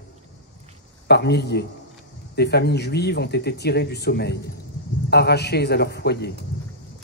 Par milliers, des familles juives ont été tirées du sommeil, arrachées à leur foyer,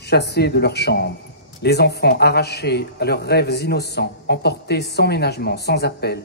chassées de leurs chambres. Les enfants arrachés à leurs rêves innocents, emportés sans ménagement, sans appel,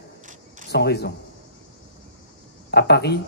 sans raison. À Paris,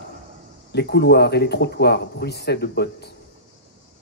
les couloirs et les trottoirs bruissaient de bottes.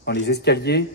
Dans les escaliers,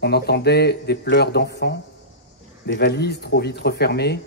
on entendait des pleurs d'enfants, des valises trop vite refermées.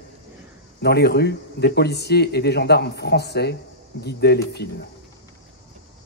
Dans les rues, des policiers et des gendarmes français guidaient les files.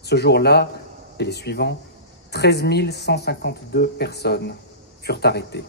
Ce jour-là, et les suivants, 13 152 personnes furent arrêtées.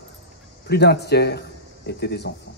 Plus d'un tiers étaient des enfants.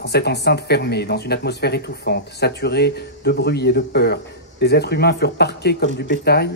Dans cette enceinte fermée, dans une atmosphère étouffante, saturée de bruit et de peur, les êtres humains furent parqués comme du bétail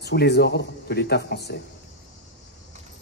sous les ordres de l'État français.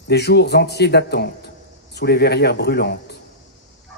Des jours entiers d'attente sous les verrières brûlantes,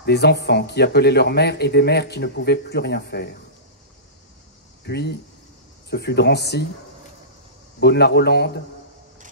des enfants qui appelaient leur mère et des mères qui ne pouvaient plus rien faire. Puis, ce fut Drancy, Beaune-la-Rolande,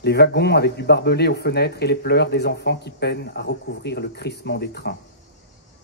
les wagons avec du barbelé aux fenêtres et les pleurs des enfants qui peinent à recouvrir le crissement des trains.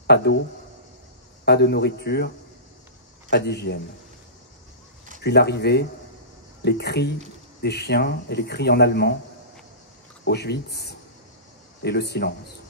Pas d'eau, pas de nourriture, pas d'hygiène. Puis l'arrivée, les cris des chiens et les cris en allemand, Auschwitz et le silence.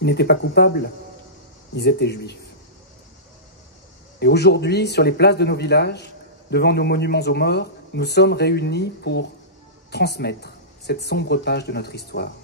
Ils n'étaient pas coupables, ils étaient juifs. Et aujourd'hui, sur les places de nos villages, devant nos monuments aux morts, nous sommes réunis pour transmettre cette sombre page de notre histoire.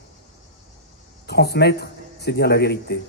Transmettre, c'est dire la vérité.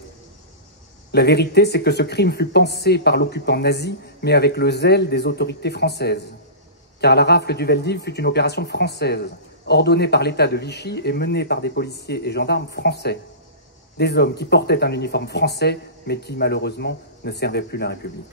La vérité, c'est que ce crime fut pensé par l'occupant nazi, mais avec le zèle des autorités françaises. Car la rafle du Veldiv fut une opération française, ordonnée par l'État de Vichy et menée par des policiers et gendarmes français. Des hommes qui portaient un uniforme français, mais qui, malheureusement, ne servaient plus la République.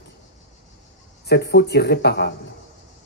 Cette faute irréparable,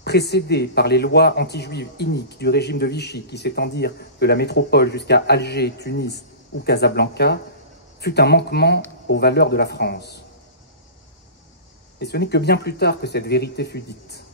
précédée par les lois anti-juives iniques du régime de Vichy qui s'étendirent de la métropole jusqu'à Alger, Tunis ou Casablanca, fut un manquement aux valeurs de la France. Et ce n'est que bien plus tard que cette vérité fut dite.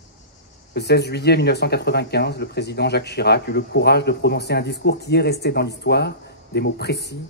Le 16 juillet 1995, le président Jacques Chirac eut le courage de prononcer un discours qui est resté dans l'histoire, des mots précis,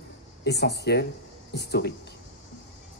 essentiels, historiques.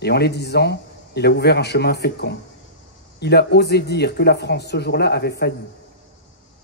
Et en les disant, il a ouvert un chemin fécond. Il a osé dire que la France, ce jour-là, avait failli.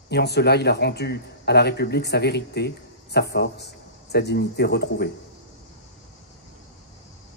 Et en cela, il a rendu à la République sa vérité, sa force, sa dignité retrouvée.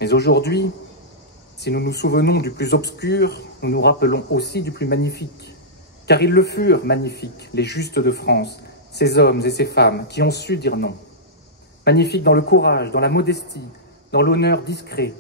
Mais aujourd'hui, si nous nous souvenons du plus obscur, nous nous rappelons aussi du plus magnifique. Car ils le furent, magnifiques, les justes de France, ces hommes et ces femmes qui ont su dire non. Magnifiques dans le courage, dans la modestie, dans l'honneur discret.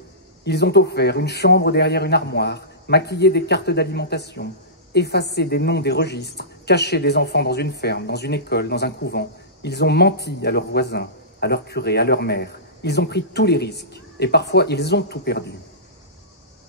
Ils ont offert une chambre derrière une armoire, maquillé des cartes d'alimentation, effacé des noms des registres, caché des enfants dans une ferme, dans une école, dans un couvent. Ils ont menti à leurs voisins, à leurs curés, à leur mère. Ils ont pris tous les risques et parfois ils ont tout perdu.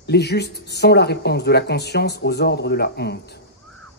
Les justes sont la réponse de la conscience aux ordres de la honte.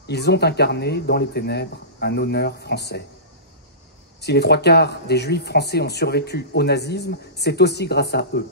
Ils ont incarné dans les ténèbres un honneur français. Si les 3/4 des Juifs français ont survécu au nazisme, c'est aussi grâce à eux.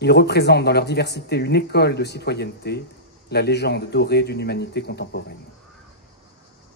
Ils représentent dans leur diversité une école de citoyenneté, la légende dorée d'une humanité contemporaine.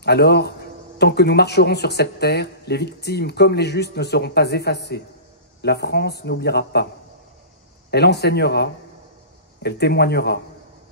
Alors, tant que nous marcherons sur cette terre, les victimes comme les justes ne seront pas effacées. La France n'oubliera pas. Elle enseignera, elle témoignera,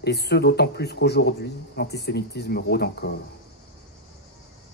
et ce d'autant plus qu'aujourd'hui, l'antisémitisme rôde encore.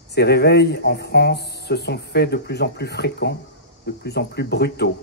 Ces réveils en France se sont faits de plus en plus fréquents, de plus en plus brutaux.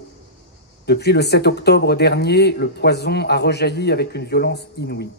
Depuis le 7 octobre dernier, le poison a rejailli avec une violence inouïe.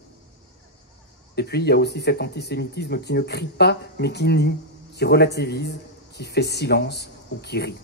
Et puis, il y a aussi cet antisémitisme qui ne crie pas, mais qui nie, qui relativise, qui fait silence ou qui rit.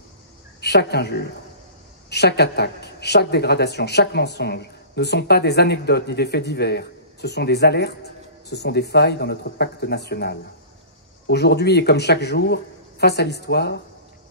Chaque injure, chaque attaque, chaque dégradation, chaque mensonge ne sont pas des anecdotes ni des faits divers. Ce sont des alertes, ce sont des failles dans notre pacte national. Aujourd'hui et comme chaque jour, face à l'histoire,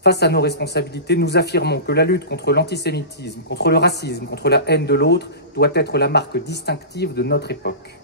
face à nos responsabilités, nous affirmons que la lutte contre l'antisémitisme, contre le racisme, contre la haine de l'autre doit être la marque distinctive de notre époque.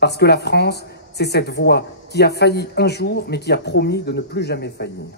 Parce que la France, c'est cette voix qui a failli un jour, mais qui a promis de ne plus jamais faillir.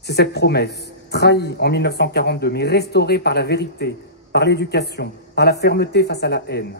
C'est cette promesse, trahie en 1942, mais restaurée par la vérité, par l'éducation, par la fermeté face à la haine,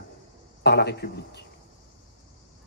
par la République.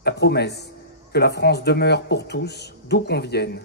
La promesse que la France demeure pour tous, d'où qu'on vienne,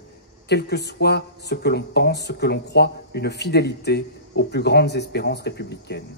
quel que soit ce que l'on pense, ce que l'on croit, une fidélité aux plus grandes espérances républicaines.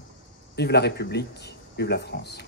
Vive la République, vive la France.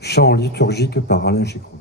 Chant liturgique par Alain Chicron.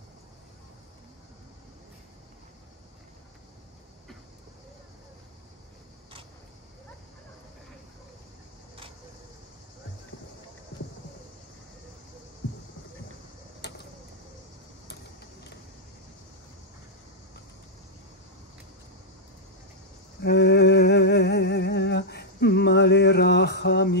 מלא רחמים,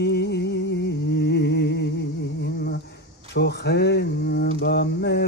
שוכן במרומים,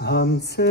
המצא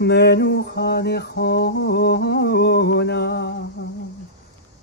מנוחה נכונה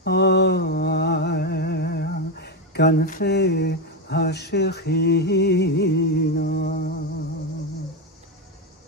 על כנפי השכינה.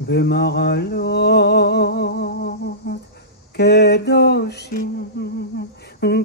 במעלות קדושים,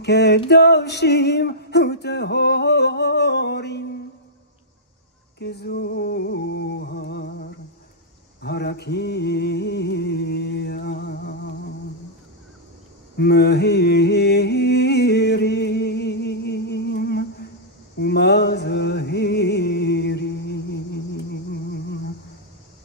קדושים וטהורים, כזוהר הרקיע, מהירים ומזהירים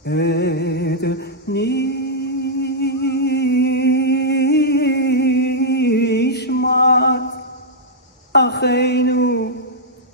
את נשמת אחינו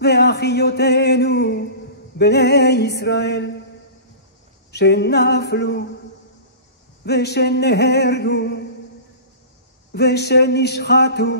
ואחיותינו בני ישראל שנפלו ושנהרגו ושנשחטו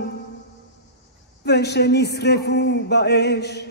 ושנשרפו באש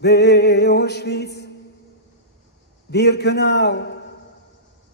באושוויץ, בירקנאו,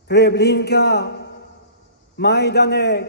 טרבלינקה, מיידנק,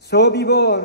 סוביבור,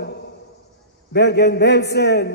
ברגן בלסן,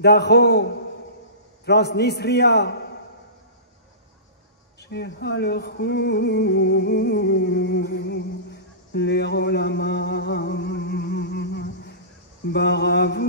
דחו, טרנסניסטריה, שהלכו לעולמם בעבור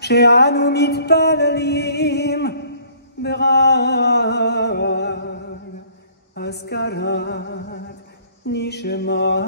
שאנו מתפללים ברב אזכרת נשמתם.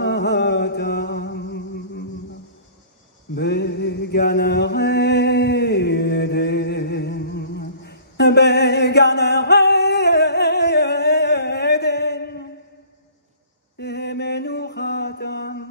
בגן העדן, בגן העדן, מנוחתם.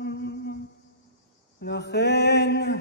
לכן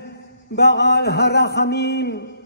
בעל הרחמים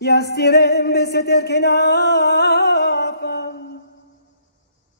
יסתירם בסתר כנפיו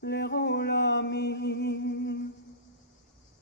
לעולמים,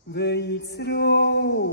ויצרור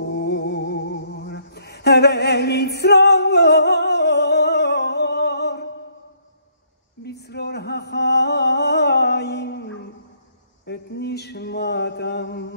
בצרור החיים את נשמתם.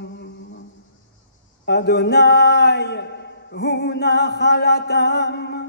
אדוני הוא נחלתם,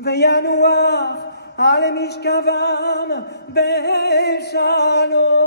וינוח על משכבם בשלום.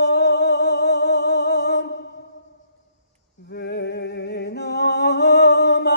ונאמר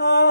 אמן.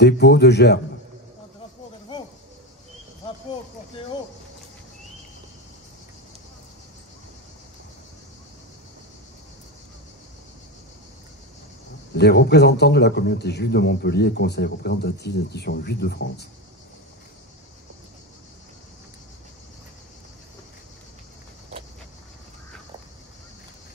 Dépôt de gerbes. Un drapeau vers vous. Drapeau porté haut. Les représentants de la communauté juive de Montpellier et conseil représentatif des institutions juives de France.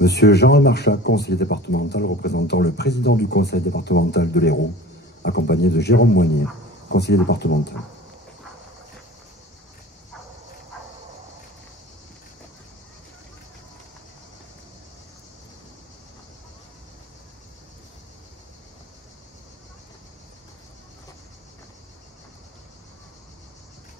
Monsieur Jean Marchak, conseiller départemental représentant le président du conseil départemental de l'Hérault, accompagné de Jérôme Moignet, conseiller départemental.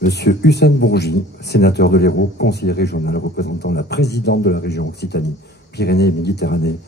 Monsieur Hussein Bourgi, sénateur de l'Hérault, conseiller régional représentant la présidente de la région Occitanie, Pyrénées et Méditerranée,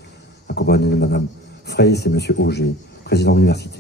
accompagné de Madame Freyss et Monsieur Auger, président de l'université.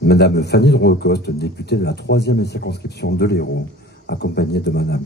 Madame Fanny Drocoste, députée de la 3e circonscription de l'Hérault, accompagnée de Madame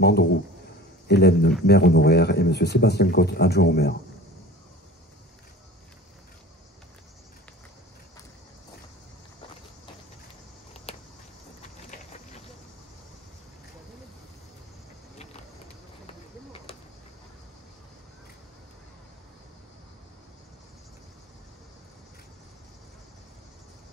Mandrou, Hélène, maire honoraire, et Monsieur Sébastien Cotte, adjoint au maire.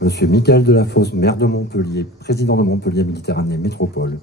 Monsieur Michael Delafosse, maire de Montpellier, président de Montpellier Méditerranée Métropole,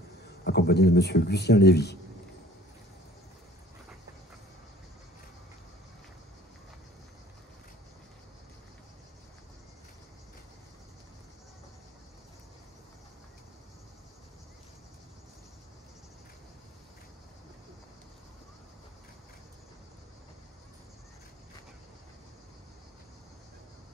accompagné de Monsieur Lucien Lévy.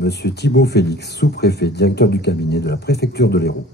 Monsieur Thibault Félix, sous-préfet, directeur du cabinet de la préfecture de l'Hérault.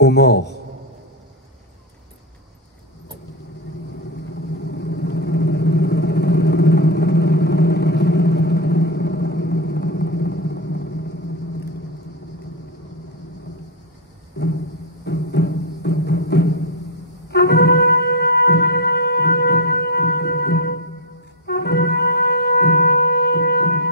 Aux morts.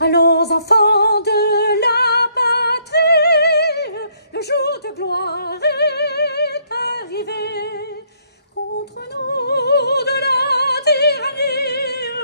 Allons, enfants de la patrie, le jour de gloire est arrivé. Contre nous de la tyrannie,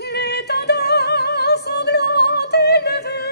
l'étendard sanglant élevé,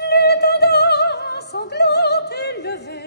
l'étendard sanglant élevé.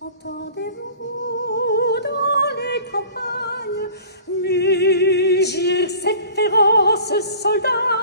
Entendez-vous dans les campagnes mugir ces féroces soldats?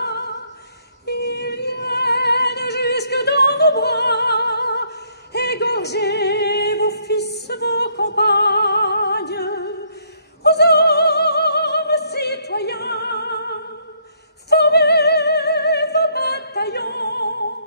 Ils viennent jusque dans nos bras, égorger vos fils, vos compagnes. Aux hommes citoyens, formez vos bataillons.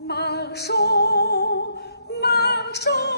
Marchons, marchons,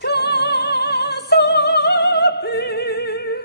qu'un sang pur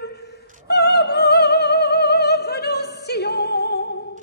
abeuve nos sillons.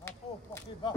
Drapeau porté bas.